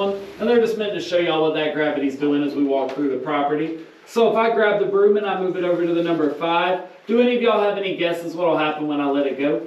one, and they're just meant to show y'all what that gravity's doing as we walk through the property. So if I grab the broom and I move it over to the number 5, do any of y'all have any guesses what'll happen when I let it go?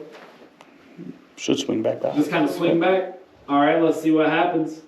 Should swing back out. Just kind of swing back? Alright, let's see what happens.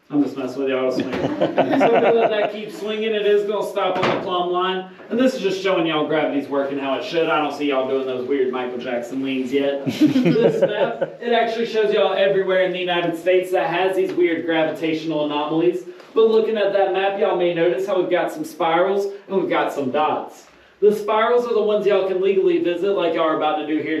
I'm just messing with y'all to swing. So if we let that keep swinging, it is going to stop on the plumb line. And this is just showing y'all gravity's working how it should. I don't see y'all doing those weird Michael Jackson leans yet. This map, it actually shows y'all everywhere in the United States that has these weird gravitational anomalies. But looking at that map, y'all may notice how we've got some spirals and we've got some dots. The spirals are the ones y'all can legally visit like y'all are about to do here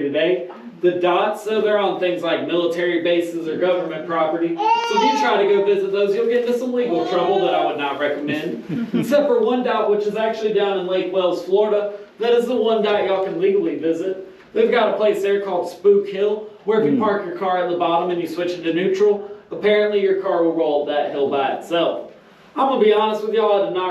today. The dots, so they're on things like military bases or government property. So if you try to go visit those, you'll get into some legal trouble that I would not recommend. Except for one dot, which is actually down in Lake Wells, Florida. That is the one dot y'all can legally visit. They've got a place there called Spook Hill, where if you park your car at the bottom and you switch it to neutral, apparently your car will roll up that hill by itself. I'm going to be honest with y'all, I did not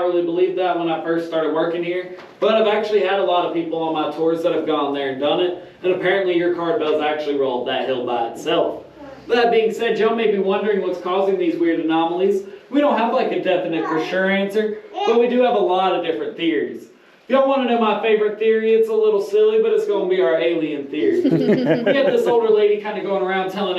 really believe that when I first started working here, but I've actually had a lot of people on my tours that have gone there and done it, and apparently your car does actually roll up that hill by itself. That being said, y'all may be wondering what's causing these weird anomalies. We don't have like a definite for sure answer, but we do have a lot of different theories. If y'all want to know my favorite theory, it's a little silly, but it's going to be our alien theory. We had this older lady kind of going around telling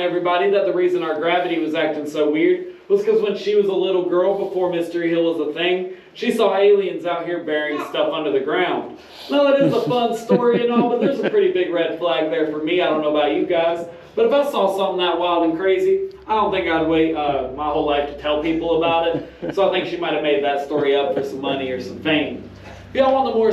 everybody that the reason our gravity was acting so weird was because when she was a little girl, before Mystery Hill was a thing, she saw aliens out here burying stuff under the ground. Now that is a fun story and all, but there's a pretty big red flag there for me. I don't know about you guys, but if I saw something that wild and crazy, I don't think I'd wait my whole life to tell people about it. So I think she might have made that story up for some money or some fame. If y'all want the more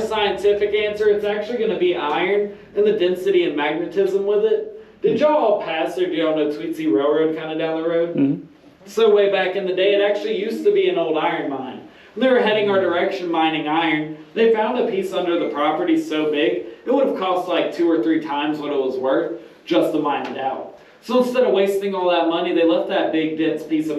scientific answer, it's actually going to be iron and the density and magnetism with it. Did y'all all pass, or do y'all know Tweetsy Railroad kind of down the road? Mm-hmm. So way back in the day, it actually used to be an old iron mine. When they were heading our direction mining iron, they found a piece under the property so big, it would have cost like 2 or 3 times what it was worth just to mine it out. So instead of wasting all that money, they left that big dense piece of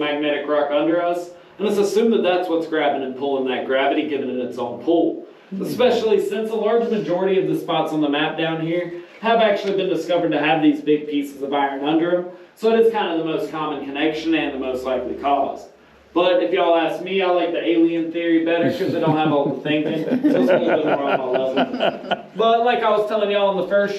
magnetic rock under us, and it's assumed that that's what's grabbing and pulling that gravity, giving it its own pull. Especially since a large majority of the spots on the map down here have actually been discovered to have these big pieces of iron under them. So it is kind of the most common connection and the most likely cause. But if y'all ask me, I like the alien theory better because they don't have all the thinking. So it's a little bit more on my level. But like I was telling y'all in the first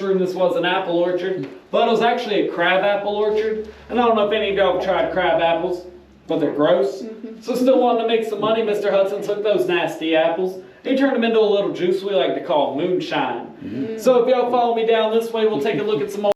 room, this was an apple orchard. But it was actually a crab apple orchard. And I don't know if any of y'all have tried crab apples, but they're gross. So still wanting to make some money, Mr. Hudson took those nasty apples. He turned them into a little juice we like to call moonshine. So if y'all follow me down this way, we'll take a look at some more.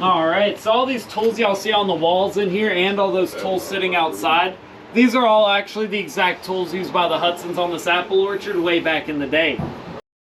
Alright, so all these tools y'all see on the walls in here and all those tools sitting outside, these are all actually the exact tools used by the Hudsons on this apple orchard way back in the day.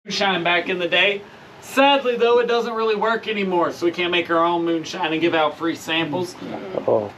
Moonshine back in the day. Sadly though, it doesn't really work anymore, so we can't make our own moonshine and give out free samples.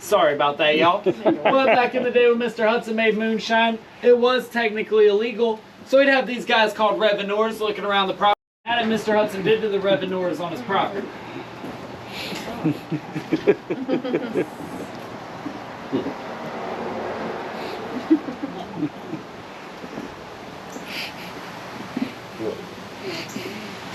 Sorry about that, y'all. But back in the day when Mr. Hudson made moonshine, it was technically illegal, so he'd have these guys called reveneurs looking around the property. What Mr. Hudson did to the reveneurs on his property.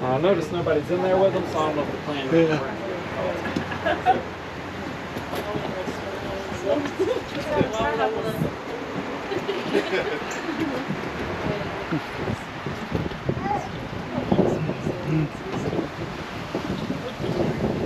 I noticed nobody's in there with them, so I don't know if they're playing.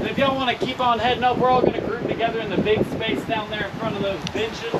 If y'all want to keep on heading up, we're all going to group together in the big space down there in front of those benches.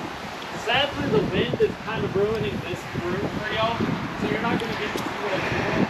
Sadly, the wind is kind of ruining this room for y'all, so you're not going to get to see what I'm doing.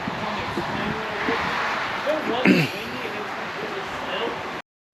If it wasn't windy and it was completely still,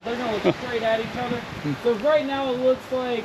they're going to look straight at each other. So right now it looks like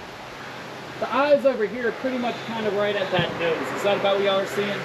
the eyes over here are pretty much kind of right at that nose. Is that about what y'all are seeing?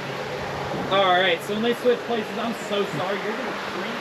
Alright, so when they switch places, I'm so sorry, you're going to shrink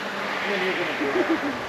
and then you're going to do it.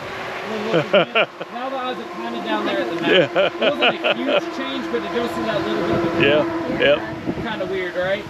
Now the eyes are kind of down there at the map. Yeah. It wasn't a huge change, but did y'all see that little bit of a yeah, yep. Kind of weird, right?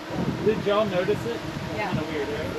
Did y'all notice it? Yeah. Kind of weird, right?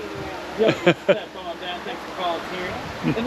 Yep. Step on down. Thanks for volunteering.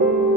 you.